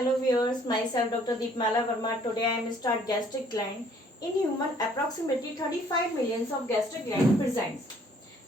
Hello viewers, myself Dr. Deepmala Verma. Today I am start gastric gland. In human, approximately 35 millions of gastric gland presents.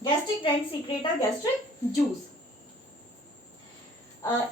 Gastric gland secrete a gastric juice.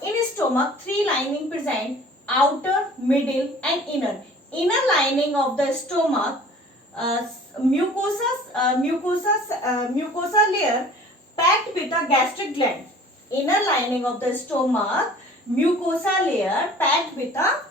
In stomach, three lining present: outer, middle, and inner. Inner lining of the stomach, mucosa layer packed with a gastric gland. Inner lining of the stomach, mucosa layer packed with a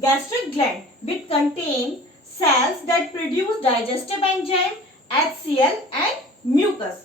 gastric gland, which contain cells that produce digestive enzyme, HCl, and mucus.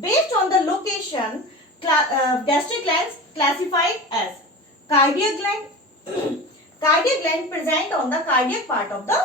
Based on the location, gastric glands classified as cardiac gland. Cardiac gland present on the cardiac part of the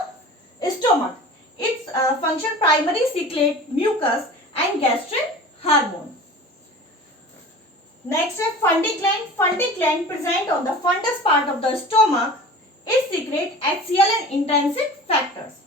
stomach. Its function primarily secrete mucus and gastric hormone. Next is fundic gland. Fundic gland present on the fundus part of the stomach. It secrete HCl and intrinsic factors.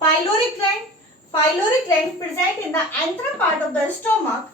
Pyloric gland. Pyloric gland present in the anther part of the stomach.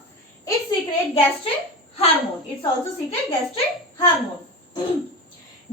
It secrete gastric hormone. It also secrete gastric hormone.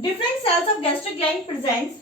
Different cells of gastric gland presents: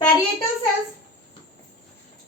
parietal cells,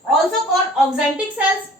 also called oxantic cells.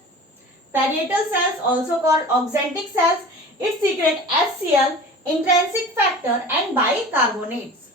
Parietal cells, also called oxantic cells. It secrete HCl, intrinsic factor, and bicarbonates.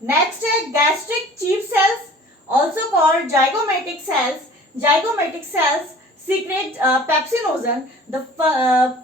Next is gastric chief cells, also called zygomatic cells. Zygomatic cells secrete pepsinogen. The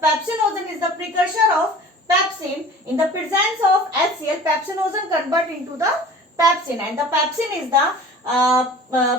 pepsinogen is the precursor of pepsin. In the presence of HCl, pepsinogen convert into the pepsin, and the pepsin is the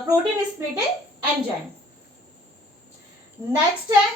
protein splitting enzyme. Next is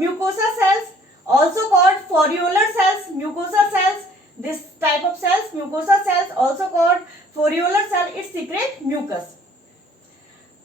mucosa cells, also called foreolar cells. Mucosa cells, this type of cells, mucosa cells, also called foreolar cell, it secrete mucus.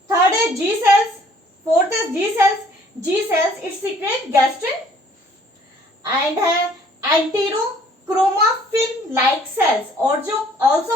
Third is G cells. Fourth is G cells. G cells, it secrete gastrin and enterochromafin like cells, also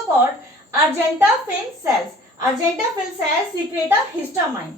called argentafin cells. Argentafin cells secrete a histamine.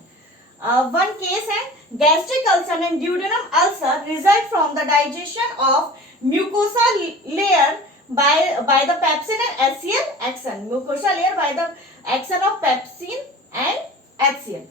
One case is gastric ulcer and duodenum ulcer result from the digestion of mucosa layer by the pepsin and HCl action. Mucosa layer by the action of pepsin and HCl.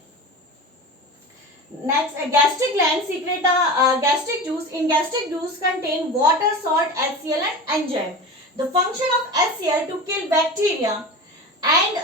Next, gastric gland secrete a gastric juice. In gastric juice contain water, salt, HCl, and enzyme. The function of HCl to kill bacteria and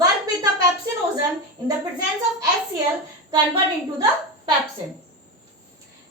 work with the pepsinogen. In the presence of HCl, convert into the pepsin.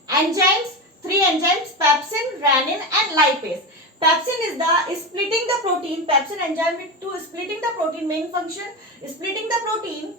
Enzymes, three enzymes: pepsin, rennin, and lipase. Pepsin is the splitting the protein. Pepsin enzyme is to splitting the protein, main function splitting the protein,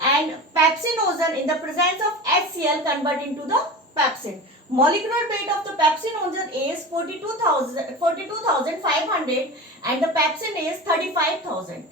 and pepsinogen in the presence of HCl convert into the pepsin. Molecular weight of the pepsinogen is 42,500 and the pepsin is 35,000.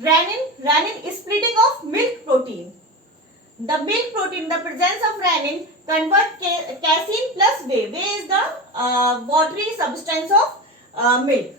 Rennin is splitting of milk protein. The milk protein in the presence of rennin convert casein plus whey. Whey is the watery substance of milk.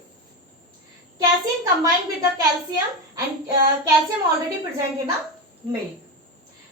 Casein combined with the calcium, and calcium already present in a milk.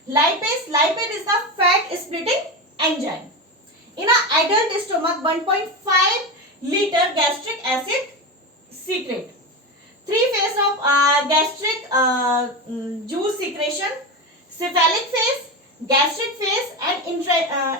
Lipase is the fat splitting enzyme. In an adult stomach, 1.5 liter gastric acid secrete. Three phases of gastric juice secretion: cephalic phase, gastric phase, and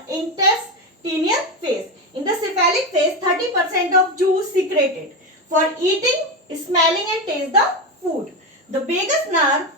intestinal phase. In the cephalic phase, 30% of juice secreted for eating, smelling, and taste the food. The vagus nerve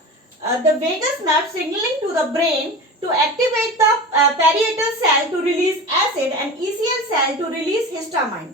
signaling to the brain to activate the parietal cell to release acid and ECL cell to release histamine.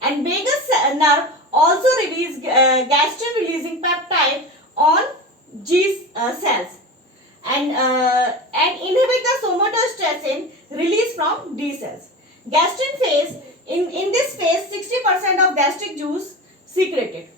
And vagus nerve also release gastrin releasing peptide on G cells and inhibit the somatostatin release from D cells. Gastrin phase, in this phase 60% of gastric juice secreted.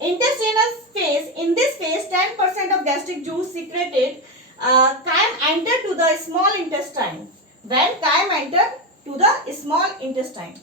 Intestinal phase, in this phase 10% of gastric juice secreted. Chyme enter to the small intestine. When chyme enter to the small intestine.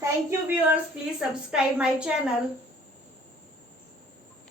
Thank you viewers, please subscribe my channel.